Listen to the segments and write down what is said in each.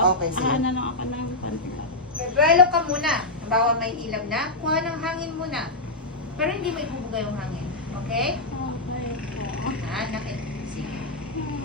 Okay, sige. Ano lang ako ng pantika. Buwelo ka muna. Halimbawa may ilaw na, kuha ng hangin muna. Pero hindi mo ibubuga yung hangin. Okay? Okay po. Sige. Okay.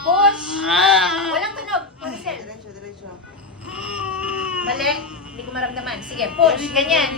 Push! Walang tunog. Maricel. Diretso. Mali. Hindi ko maramdaman. Sige, push. Ganyan.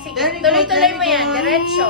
Sige, Very good, tuloy-tuloy very mo yan. good. Diretso.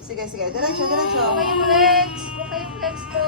Sige. Diretso. Okay yung legs. Okay yung legs ko.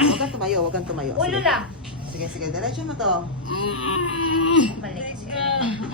Huwag kang tumayo. Ulo Sige. lang. Sige. Diretso mo to. Mali kasi.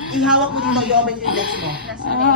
Ihawak mo dito, i-open yung legs mo. Nasa leg.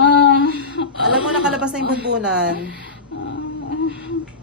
Alam mo, nakalabas na yung bunbunan.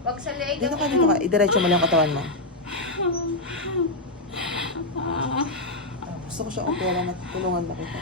Huwag sa leg. Dito ka. Idiretso mo lang yung katawan mo. Gusto ko siya opera na tulungan mo kita.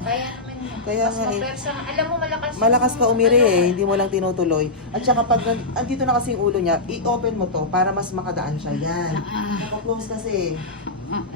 Kaya naman yun. Kaya Mas nga eh. mapersa. Alam mo, malakas. Malakas ka yung umiri ano, eh, hindi mo lang tinutuloy. At saka pag andito na kasi yung ulo niya, i-open mo to para mas makadaan siya. Yan. Naka-close kasi.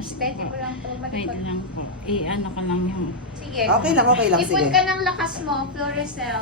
Steady mo lang to. Wait Malikot. lang po. Ano ko lang yung... Sige. Okay lang. Ipon Sige. ka ng lakas mo, Floricel.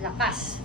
Lakas.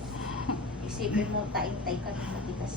Isipin mo, taing-tay ka ng matigas.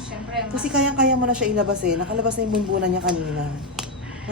Siyempre, Kasi kayang-kaya mo na siya ilabas eh. Nakalabas na yung bunbunan niya kanina.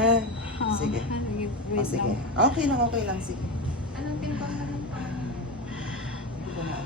Ha? Sige. O, sige. Okay lang. Sige. Anong timbang na lang? Dito na.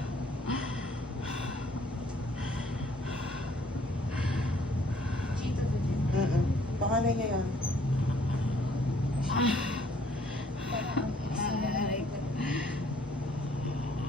Chito to dyan. Pangalay niya yun.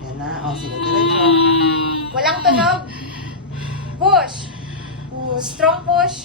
Yan na. O, sige. Diretso. Walang tunog. Push. Push. Strong push.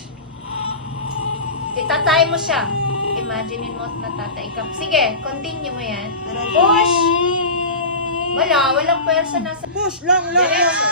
Itatay mo siya. Imaginein mo natatay ka. Sige, continue mo yan. Push. Walang pwersa nasa Push lang. diretso.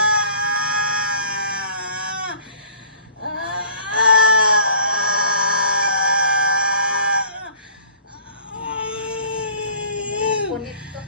Punit to.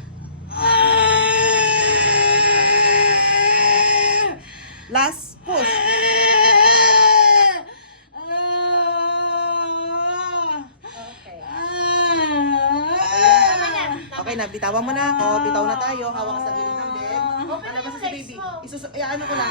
Last push. Okay. Okay na, bitawan mo na ako. Bitaw na tayo. Hawak ka sa gilid ng bed. Open na Palabas yung na si legs baby. mo. Ano ko lang.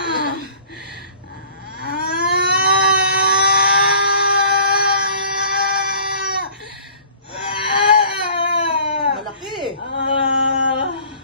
Malaki.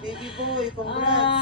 Baby boy, congrats.